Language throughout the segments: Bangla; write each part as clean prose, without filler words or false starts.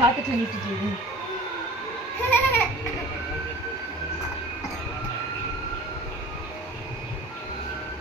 হাতে ঠেলে উঠেছে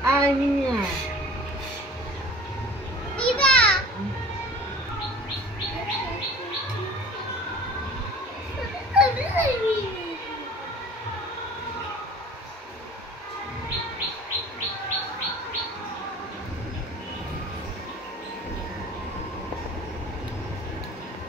Aina. Dida.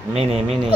Mini. Mini.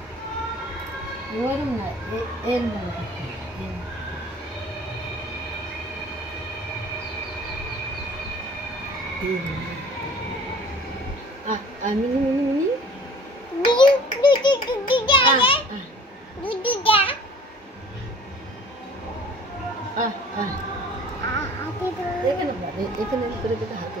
এখানে করে দিতে হাতে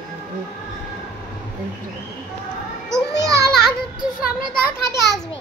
তুমি আর একটু সামনে দাও খালি আসবে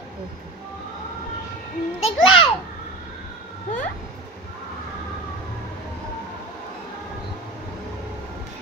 দেখলে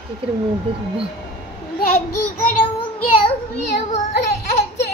কি করে মুখ দেখবো দেখি করে মুখ দিয়ে বলে আছে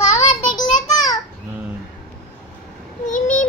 মামা দেখলে তো মিনি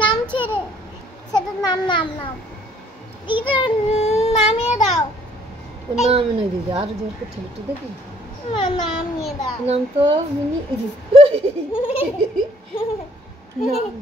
নাম ছেড়ে সেটা নাম এটা নামিয়ে দাও নাম না দিদি আর জোর করে ঠেলতে দেখি না নামিয়ে দাও নাম তো মিনি নাম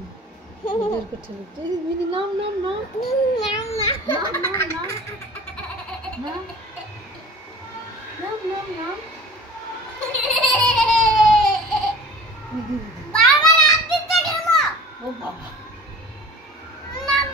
জোর করে ঠেলতে মিনি নাম বাবা রাতে কেন ও বাবা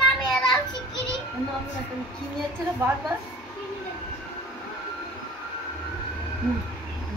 নামিয়ে দাও শিগগিরই নাম না তুমি কি নিয়েছিল বারবার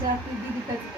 যা তুই দিদি কাছে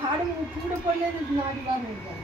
ভাড়ে উঠে পড়লে নাড়ি বার হয়ে যায়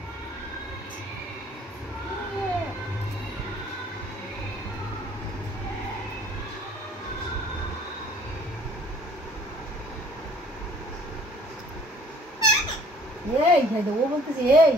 ও বলতেছে এই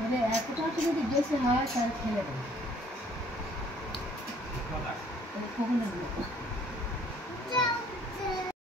মানে এতটা যদি বেশি হয় তাহলে ছেলে দেবে